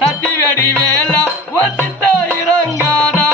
சத்தி வெடி வேலா வசித்தா இறங்காதா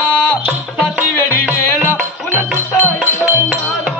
சத்தி வெடி வேலா உனசித்தா இறங்காதா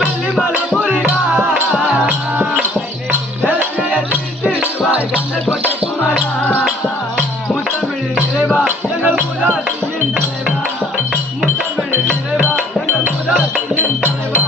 வெள்ளிமலை முருகா குமரா முத்தமிழ் நிறைவா எங்கள் முராசியின் தலைவா முத்தமிழ் நிறைவா எங்கள் முராசியின் தலைவா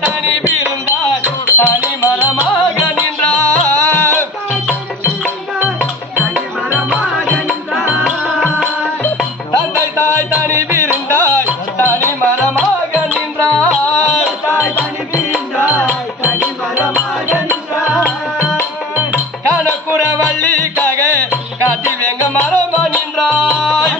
தனி பிறந்தாய் தனி மரமாக நின்றாய் தனி மரமாக நின்றாய் தந்தை தாய் தனி பிறந்தாய் தனி